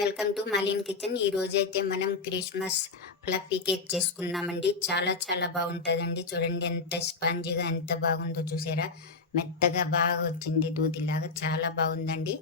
Welcome to మలీన్ kitchen. ఈ రోజు అయితే మనం క్రిస్మస్ ఫ్లఫీ కేక్ చేసుకున్నామండి. చాలా చాలా బాగుంటుందండి. చూడండి ఎంత స్పాంజీగా ఎంత బాగుందో చూసారా. మెత్తగా బాగా వచ్చింది, దూదిలాగా చాలా బాగుందండి.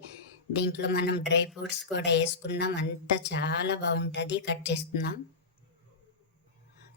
దీంట్లో మనం డ్రై ఫ్రూట్స్ కూడా వేసుకున్నాం. అంతా చాలా బాగుంటుంది. కట్ చేస్తున్నాం.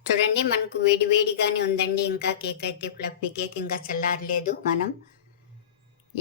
చూడండి మనకు వేడి వేడిగానే ఉందండి. ఇంకా కేక్ అయితే ఫ్లఫీ కేక్ ఇంకా చల్లారలేదు. మనం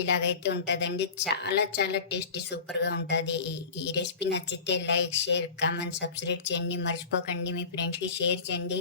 ఇలాగైతే ఉంటుందండి. చాలా చాలా టేస్టీ సూపర్గా ఉంటుంది. ఈ రెసిపీ నచ్చితే లైక్, షేర్, కామెంట్, సబ్స్క్రైబ్ చేయండి. మర్చిపోకండి మీ ఫ్రెండ్స్కి షేర్ చేయండి.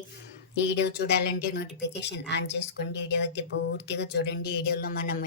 ఈ వీడియో చూడాలంటే నోటిఫికేషన్ ఆన్ చేసుకోండి. వీడియో అయితే పూర్తిగా చూడండి. వీడియోలో మనం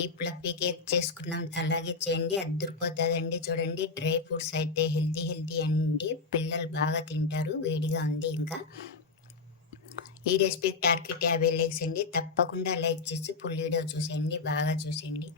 ఈ ఫ్లఫీ కేక్ చేసుకున్నాం. అలాగే చేయండి, అద్దరిపోతుందండి. చూడండి డ్రై ఫ్రూట్స్ అయితే హెల్తీ అండి. పిల్లలు బాగా తింటారు. వేడిగా ఉంది. ఇంకా ఈ రెసిపీకి టార్గెట్ 50 లైక్స్ అండి. తప్పకుండా లైక్ చేసి ఫుల్ వీడియో చూసేయండి, బాగా చూసేయండి.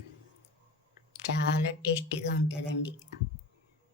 చాలా టేస్టీగా ఉంటుందండి.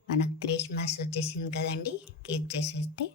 మనకు క్రిస్మస్ వచ్చేసింది కదండి. కేక్ చేసేస్తే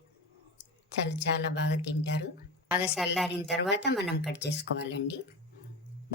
చాలా చాలా బాగా తింటారు. బాగా చల్లారిన తర్వాత మనం కట్ చేసుకోవాలండి.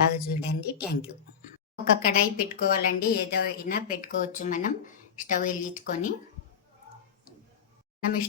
బాగా చూడండి. Thank you. ఒక కడాయి పెట్టుకోవాలండి. ఏదో అయినా పెట్టుకోవచ్చు. మనం స్టవ్ వెలిగించుకొని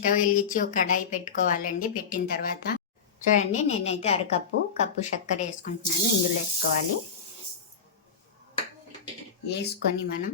స్టవ్ వెలిగించి ఒక కడాయి పెట్టుకోవాలండి. పెట్టిన తర్వాత చూడండి నేనైతే కప్పు చక్కెర వేసుకుంటున్నాను. ఇందులో వేసుకోవాలి. వేసుకొని మనం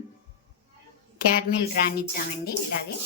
క్యారమిల్ రానిద్దామండి. ఇలాగే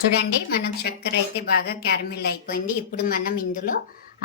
చూడండి మనకు చక్కెర అయితే బాగా క్యారమిల్ అయిపోయింది. ఇప్పుడు మనం ఇందులో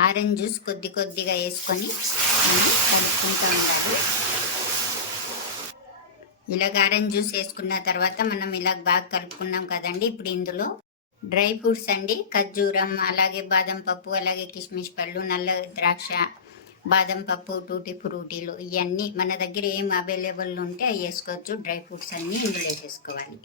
ఆరెంజ్ జ్యూస్ కొద్దిగా వేసుకొని మనం కలుపుకుంటూ ఉండాలి. ఇలాగ ఆరెంజ్ జ్యూస్ వేసుకున్న తర్వాత మనం ఇలాగ బాగా కలుపుకున్నాం కదండి. ఇప్పుడు ఇందులో డ్రై ఫ్రూట్స్ అండి, ఖర్జూరం, అలాగే బాదం పప్పు, అలాగే కిస్మిస్ పళ్ళు, నల్ల ద్రాక్ష, బాదం పప్పు, టూటీ ఫ్రూటీలు, ఇవన్నీ మన దగ్గర ఏం అవైలబుల్ ఉంటే అవి వేసుకోవచ్చు. డ్రై ఫ్రూట్స్ అన్నీ ఇందులో వేసేసుకోవాలి.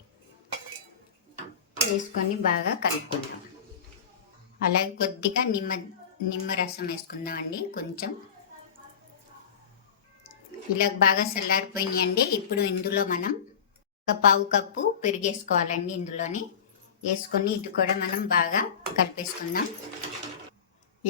వేసుకొని బాగా కలుపుకుందాం. అలాగే కొద్దిగా నిమ్మరసం వేసుకుందామండి. కొంచెం ఇలా బాగా చల్లారిపోయినాయండి. ఇప్పుడు ఇందులో మనం ఒక పావు కప్పు పెరిగేసుకోవాలండి. ఇందులోని వేసుకొని ఇది కూడా మనం బాగా కలిపేసుకుందాం.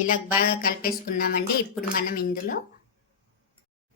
ఇలా బాగా కలిపేసుకున్నామండి. ఇప్పుడు మనం ఇందులో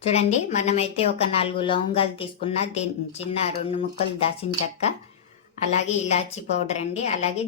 చూడండి మనమైతే ఒక 4 లవంగాలు తీసుకున్న, చిన్న 2 ముక్కలు దాచిన చెక్క, అలాగే ఇలాచీ పౌడర్ అండి, అలాగే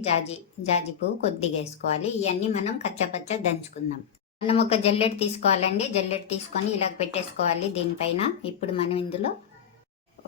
జాజి పువ్వు కొద్దిగా వేసుకోవాలి. ఇవన్నీ మనం కచ్చపచ్చ దంచుకుందాం. మనం ఒక జల్లెడ తీసుకోవాలండి. జల్లెడ తీసుకొని ఇలా పెట్టేసుకోవాలి దీనిపైన. ఇప్పుడు మనం ఇందులో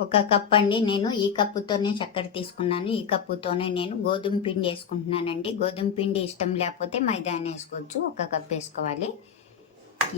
ఒక కప్ అండి, నేను ఈ కప్పుతోనే చక్కెర తీసుకున్నాను. ఈ కప్పుతోనే నేను గోధుమ పిండి వేసుకుంటున్నానండి. గోధుమ పిండి ఇష్టం లేకపోతే మైదా వేసుకోవచ్చు. ఒక కప్ వేసుకోవాలి.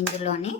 ఇందులోనే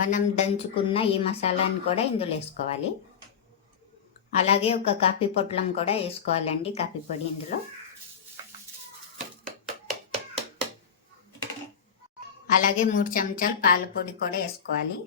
మనం దంచుకున్న ఈ మసాలాని కూడా ఇందులో వేసుకోవాలి. అలాగే ఒక కాఫీ పొట్లం కూడా వేసుకోవాలండి, కాఫీ పొడి. ఇందులో అలాగే 3 చెంచాలు పాల పొడి కూడా వేసుకోవాలి.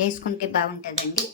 వేసుకుంటే బాగుంటుందండి.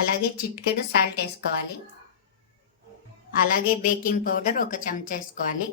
అలాగే చిటికెడు సాల్ట్ వేసుకోవాలి. అలాగే బేకింగ్ పౌడర్ 1 చెంచా వేసుకోవాలి.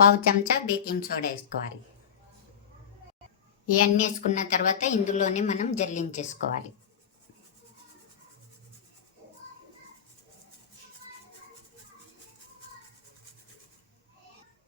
పావు చెంచా బేకింగ్ సోడా వేసుకోవాలి. ఇవన్నీ వేసుకున్న తర్వాత ఇందులోనే మనం జల్లించేసుకోవాలి.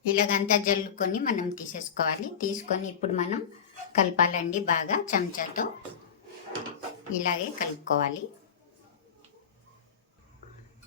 ఇలాగంతా జల్లుకొని మనం తీసేసుకోవాలి. తీసుకొని ఇప్పుడు మనం కలపాలండి బాగా. చెంచాతో ఇలాగే కలుపుకోవాలి.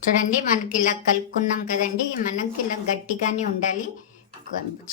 చూడండి మనకి ఇలా కలుపుకున్నాం కదండి. మనకి ఇలా గట్టిగానే ఉండాలి.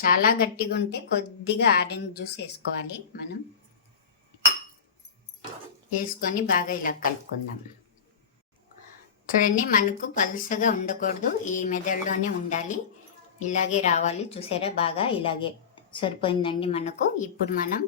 చాలా గట్టిగా ఉంటే కొద్దిగా ఆరెంజ్ జ్యూస్ వేసుకోవాలి. మనం వేసుకొని బాగా ఇలా కలుపుకుందాం. చూడండి మనకు పలుసగా ఉండకూడదు, ఈ మెథడ్లోనే ఉండాలి. ఇలాగే రావాలి. చూసారా బాగా ఇలాగే సరిపోయిందండి మనకు. ఇప్పుడు మనం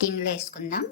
టిన్లో వేసుకుందాం.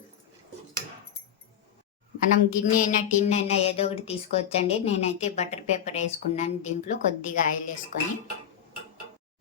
మనం గిన్నె అయినా టిన్ అయినా ఏదో ఒకటి తీసుకోవచ్చండి. నేనైతే బటర్ పేపర్ వేసుకున్నాను. దీంట్లో కొద్దిగా ఆయిల్ వేసుకొని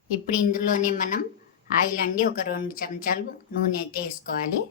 ఇప్పుడు ఇందులోనే మనం ఆయిల్ అండి ఒక 2 చెంచాలు నూనె అయితే వేసుకోవాలి.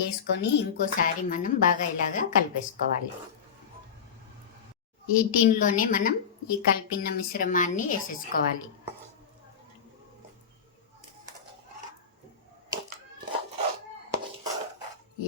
వేసుకొని ఇంకోసారి మనం బాగా ఇలాగా కలిపేసుకోవాలి. ఈ టిన్లోనే మనం ఈ కలిపిన మిశ్రమాన్ని వేసేసుకోవాలి.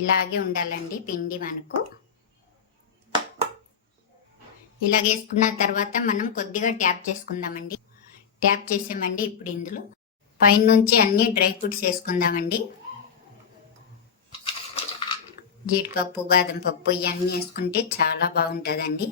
ఇలాగే ఉండాలండి పిండి మనకు. ఇలాగ వేసుకున్న తర్వాత మనం కొద్దిగా ట్యాప్ చేసుకుందామండి. ట్యాప్ చేసామండి. ఇప్పుడు ఇందులో పైన నుంచి అన్ని డ్రై ఫ్రూట్స్ వేసుకుందామండి. జీడిపప్పు, బాదం పప్పు ఇవన్నీ వేసుకుంటే చాలా బాగుంటుందండి.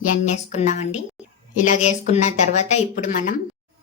ఇవన్నీ వేసుకున్నామండి. ఇలాగ వేసుకున్న తర్వాత ఇప్పుడు మనం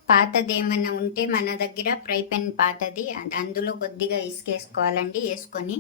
పాతది ఏమైనా ఉంటే మన దగ్గర ఫ్రై పెన్ పాతది అందులో కొద్దిగా ఇసుకేసుకోవాలండి. వేసుకొని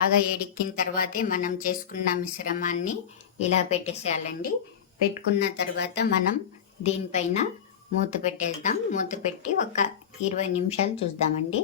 బాగా ఎడిక్కిన తర్వాతే మనం చేసుకున్న మిశ్రమాన్ని ఇలా పెట్టేసేయాలండి. పెట్టుకున్న తర్వాత మనం దీనిపైన మూత పెట్టేద్దాం. మూత పెట్టి ఒక 20 నిమిషాలు చూద్దామండి.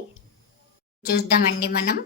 మనం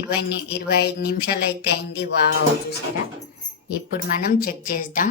25 నిమిషాలు అయితే అయింది. వావ్, చూసారా? ఇప్పుడు మనం చెక్ చేద్దాం.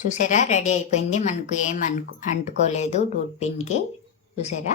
చూసారా, రెడీ అయిపోయింది. మనకు ఏం అంటుకోలేదు టూత్ పిన్కి. చూసారా?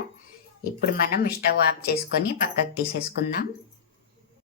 ఇప్పుడు మనం స్టవ్ ఆఫ్ చేసుకొని పక్కకు తీసేసుకుందాం.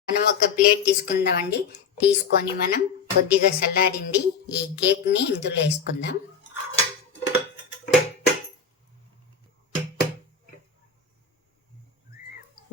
మనం ఒక ప్లేట్ తీసుకుందామండి. తీసుకొని మనం కొద్దిగా చల్లారింది ఈ కేక్ని ఇందులో వేసుకుందాం.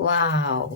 వావ్,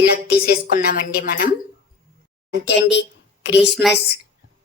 ఇలా తీసేసుకున్నామండి మనం. అంతే అండి, క్రిస్మస్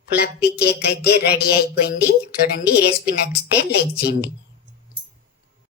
ఫ్లఫీ కేక్ అయితే రెడీ అయిపోయింది. చూడండి, ఈ రెసిపీ నచ్చితే లైక్ చేయండి.